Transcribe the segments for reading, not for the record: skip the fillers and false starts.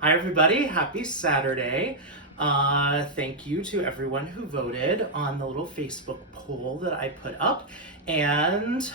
Hi everybody, happy Saturday. Thank you to everyone who voted on the little Facebook poll that I put up. And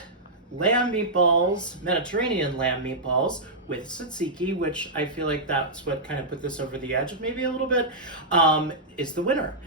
lamb meatballs, Mediterranean lamb meatballs with tzatziki, which I feel like that's what kind of put this over the edge maybe a little bit, is the winner.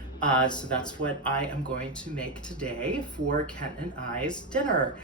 So that's what I am going to make today for Kent and I's dinner.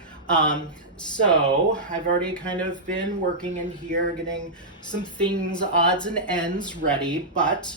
So I've already kind of been working in here, getting some things, odds and ends ready, but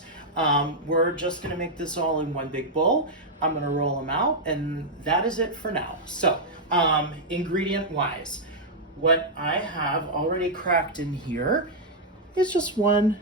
we're just gonna make this all in one big bowl. I'm gonna roll them out, and that is it for now. So, ingredient wise, what I have already cracked in here is just one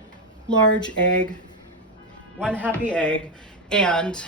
large egg, one happy egg. And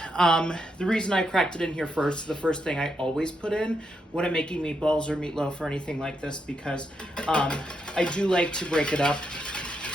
the reason I cracked it in here first, the first thing I always put in when I'm making meatballs or meatloaf or anything like this, because I do like to break it up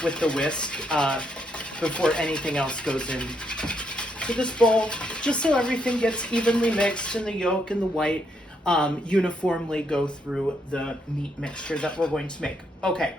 with the whisk before anything else goes in to this bowl, just so everything gets evenly mixed and the yolk and the white uniformly go through the meat mixture that we're going to make. Okay,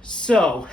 so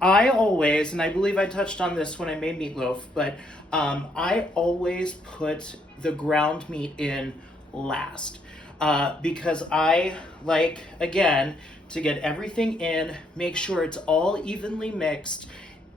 I always, and I believe I touched on this when I made meatloaf, but I always put the ground meat in last because I like, again, to get everything in, make sure it's all evenly mixed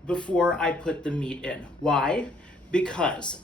before I put the meat in. Why? Because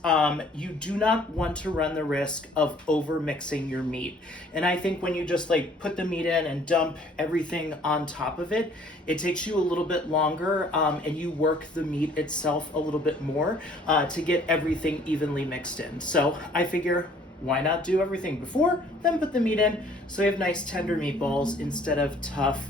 you do not want to run the risk of over mixing your meat. And I think when you just like put the meat in and dump everything on top of it, it takes you a little bit longer and you work the meat itself a little bit more to get everything evenly mixed in. So I figure, why not do everything before, then put the meat in, so you have nice tender meatballs instead of tough,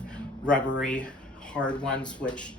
rubbery, hard ones, which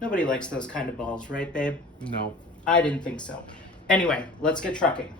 nobody likes those kind of balls, right, babe? No. I didn't think so. Anyway, let's get trucking.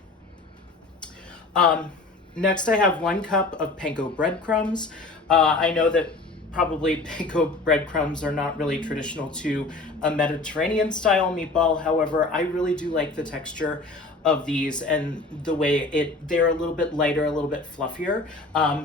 Next I have 1 cup of Panko breadcrumbs. I know that probably Panko breadcrumbs are not really traditional to a Mediterranean style meatball. However, I really do like the texture of these and the way they're a little bit lighter, a little bit fluffier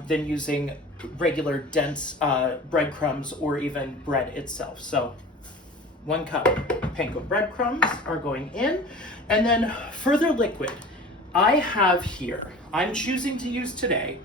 than using regular dense breadcrumbs or even bread itself. So 1 cup Panko breadcrumbs are going in. And then further liquid, I have here, I'm choosing to use today,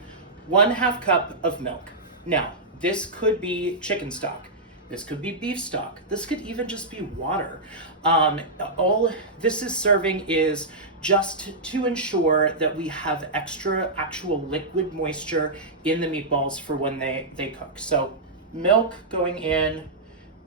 1/2 cup of milk. Now, this could be chicken stock. This could be beef stock. This could even just be water. All this is serving is just to ensure that we have extra actual liquid moisture in the meatballs for when they cook. So milk going in.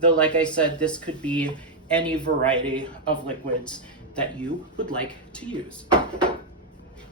Though, like I said, this could be any variety of liquids that you would like to use.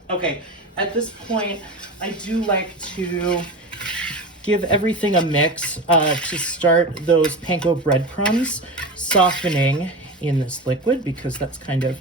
Okay, at this point, I do like to give everything a mix to start those Panko breadcrumbs softening in this liquid, because that's kind of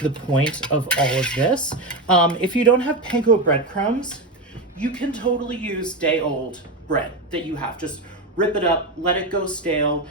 the point of all of this. If you don't have Panko breadcrumbs, you can totally use day-old bread that you have. Just rip it up, let it go stale.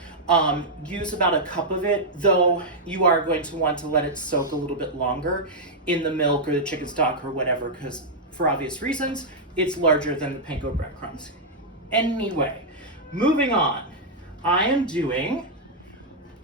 Use about 1 cup of it, though you are going to want to let it soak a little bit longer in the milk or the chicken stock or whatever, because for obvious reasons, it's larger than the Panko breadcrumbs. Anyway, moving on, I am doing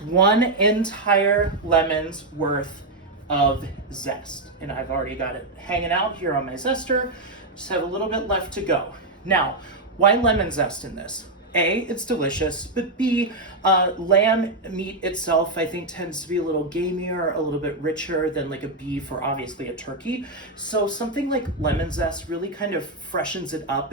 1 entire lemon's worth of zest, and I've already got it hanging out here on my zester. Just have a little bit left to go. Now, why lemon zest in this? A, it's delicious, but B, lamb meat itself, I think, tends to be a little gamier, a little bit richer than like a beef or obviously a turkey. So something like lemon zest really kind of freshens it up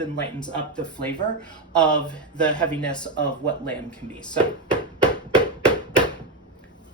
and lightens up the flavor of the heaviness of what lamb can be. So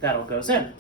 that all goes in.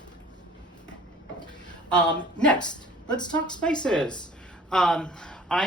Next, let's talk spices. I'm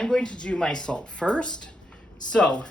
going to do my salt first. So,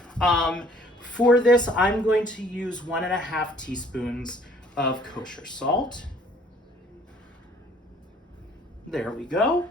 for this, I'm going to use 1.5 teaspoons of kosher salt. There we go.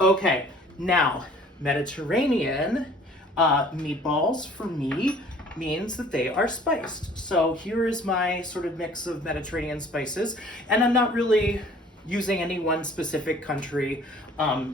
Okay, now, Mediterranean meatballs for me means that they are spiced. So here is my sort of mix of Mediterranean spices, and I'm not really using any one specific country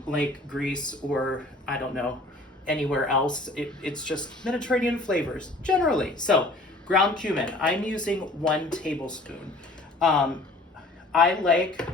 like Greece or, I don't know, anywhere else. It's just Mediterranean flavors generally. So ground cumin, I'm using 1 tablespoon. I like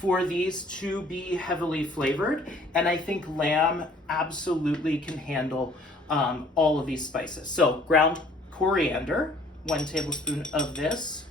for these to be heavily flavored, and I think lamb absolutely can handle all of these spices. So ground coriander, 1 tablespoon of this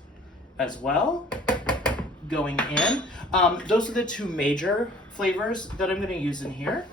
as well, going in. Those are the 2 major flavors that I'm going to use in here.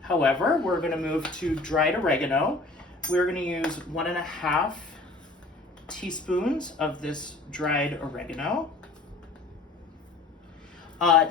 However, we're going to move to dried oregano. We're going to use 1.5 teaspoons of this dried oregano.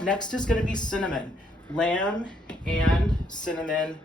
Next is going to be cinnamon. Lamb and cinnamon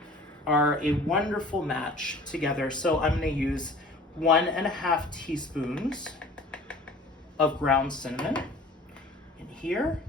are a wonderful match together, so I'm going to use 1.5 teaspoons of ground cinnamon in here.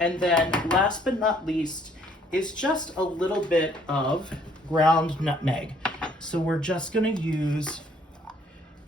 And then last but not least is just a little bit of ground nutmeg. So we're just going to use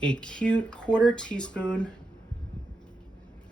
a cute 1/4 teaspoon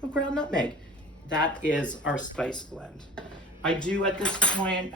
of ground nutmeg. That is our spice blend. I do at this point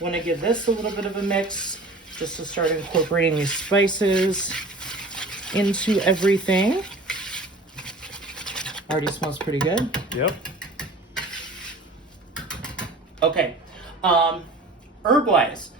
want to give this a little bit of a mix just to start incorporating these spices into everything. Already smells pretty good. Yep. Okay, herb-wise,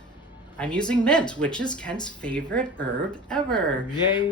I'm using mint, which is Kent's favorite herb ever. Yay.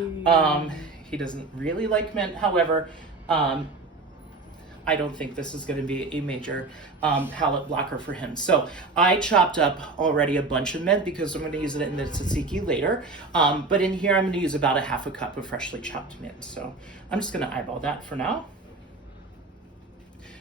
He doesn't really like mint, however, I don't think this is going to be a major palate blocker for him. So I chopped up already a bunch of mint because I'm going to use it in the tzatziki later. But in here, I'm going to use about 1/2 cup of freshly chopped mint. So I'm just going to eyeball that for now.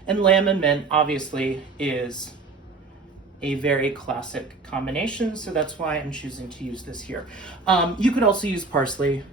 And lamb and mint obviously is a very classic combination, so that's why I'm choosing to use this here. You could also use parsley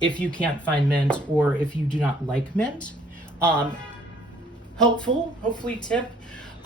if you can't find mint or if you do not like mint. Hopefully tip,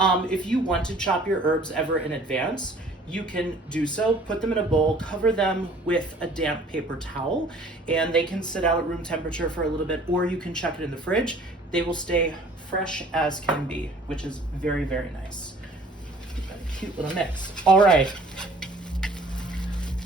if you want to chop your herbs ever in advance, you can do so. Put them in a bowl, cover them with a damp paper towel, and they can sit out at room temperature for a little bit, or you can chuck it in the fridge. They will stay fresh as can be, which is very, very nice. Cute little mix. All right.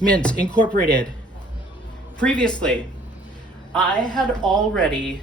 Mint incorporated. Previously, I had already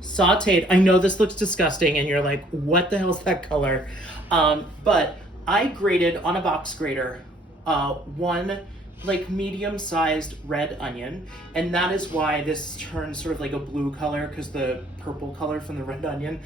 sauteed. I know this looks disgusting and you're like, what the hell is that color? But I grated on a box grater 1 like medium-sized red onion, and that is why this turns sort of like a blue color, because the purple color from the red onion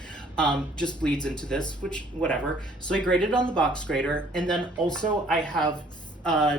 just bleeds into this, which whatever. So I grated it on the box grater, and then also I have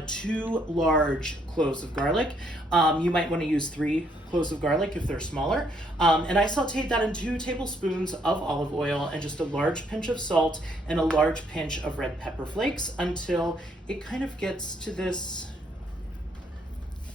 2 large cloves of garlic. You might want to use 3 cloves of garlic if they're smaller. And I sauteed that in 2 tablespoons of olive oil and just a large pinch of salt and a large pinch of red pepper flakes until it kind of gets to this,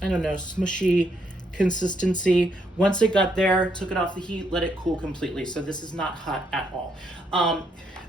I don't know, smushy consistency. Once it got there, took it off the heat, let it cool completely. So this is not hot at all.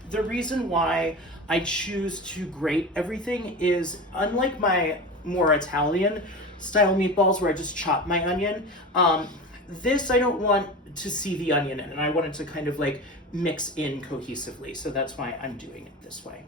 The reason why I choose to grate everything is, unlike my more Italian style meatballs where I just chop my onion, this I don't want to see the onion in, and I want it to kind of like mix in cohesively. So that's why I'm doing it this way.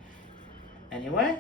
Anyway,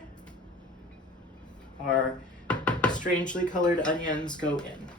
our strangely colored onions go in.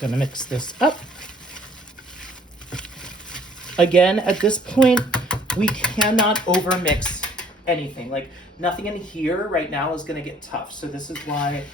Gonna mix this up. Again, at this point, we cannot overmix anything. Like, nothing in here right now is gonna get tough. So this is why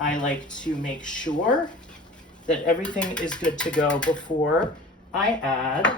I like to make sure that everything is good to go before I add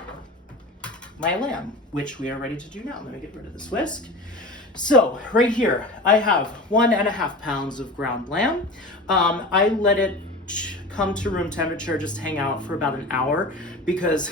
my lamb, which we are ready to do now. Let me get rid of this whisk. So right here, I have 1.5 pounds of ground lamb. I let it come to room temperature, just hang out for about an hour, because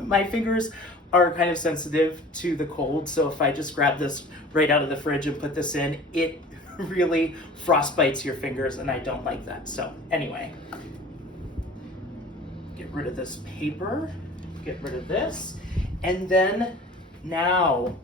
my fingers are kind of sensitive to the cold. So if I just grab this right out of the fridge and put this in, it really frostbites your fingers, and I don't like that. So anyway, get rid of this paper, get rid of this, and then now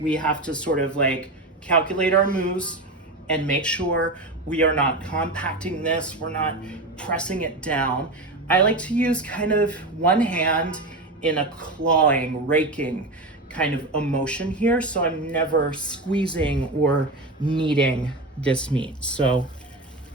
we have to sort of like calculate our moves and make sure we are not compacting this, we're not pressing it down. I like to use kind of one hand in a clawing, raking kind of a motion here, so I'm never squeezing or kneading this meat. So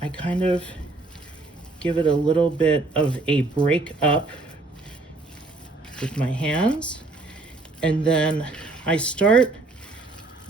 I kind of give it a little bit of a break up with my hands. And then I start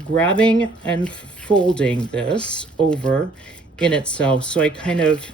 grabbing and folding this over in itself, so I kind of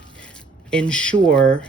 ensure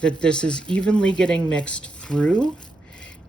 that this is evenly getting mixed through,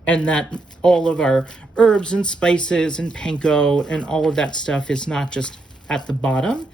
and that all of our herbs and spices and panko and all of that stuff is not just at the bottom.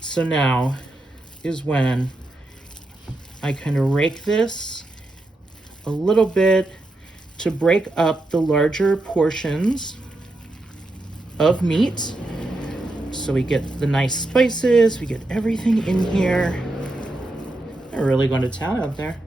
So now is when I kind of rake this a little bit to break up the larger portions of meat. So we get the nice spices, we get everything in here. They're really going to town out there.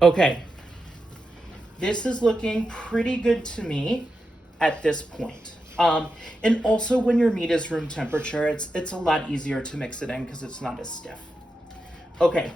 Okay, this is looking pretty good to me at this point. And also when your meat is room temperature, it's a lot easier to mix it in because it's not as stiff. Okay,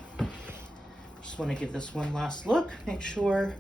just want to give this one last look, make sure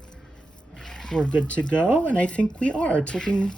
we're good to go, and I think we are. It's looking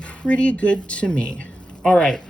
pretty good to me. All right,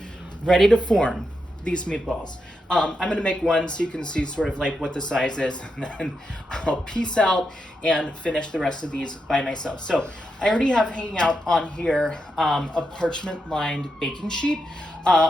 ready to form these meatballs. I'm gonna make one so you can see sort of like what the size is, and then I'll piece out and finish the rest of these by myself. So I already have hanging out on here a parchment lined baking sheet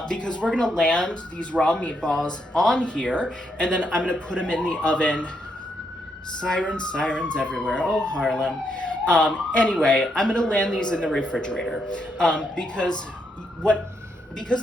because we're gonna land these raw meatballs on here, and then I'm gonna put them in the oven. Sirens everywhere, oh Harlem. Anyway, I'm gonna land these in the refrigerator because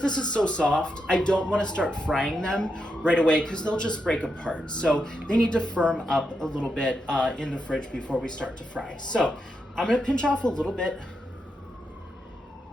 this is so soft, I don't want to start frying them right away because they'll just break apart. So they need to firm up a little bit in the fridge before we start to fry. So I'm going to pinch off a little bit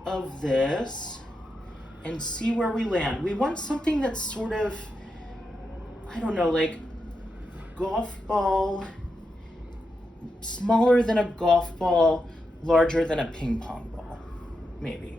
of this and see where we land. We want something that's sort of, I don't know, like golf ball, smaller than a golf ball, larger than a ping pong ball, maybe.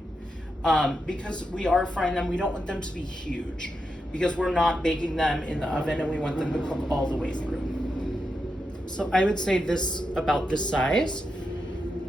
Because we are frying them, we don't want them to be huge because we're not baking them in the oven and we want them to cook all the way through. So I would say this, about this size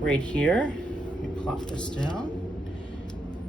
right here, let me plop this down,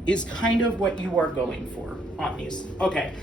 is kind of what you are going for on these. Okay,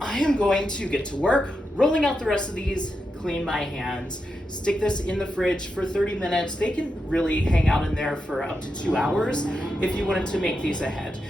I am going to get to work rolling out the rest of these, clean my hands, stick this in the fridge for 30 minutes. They can really hang out in there for up to 2 hours if you wanted to make these ahead.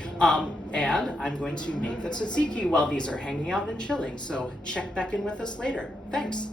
And I'm going to make the tzatziki while these are hanging out and chilling. So check back in with us later. Thanks.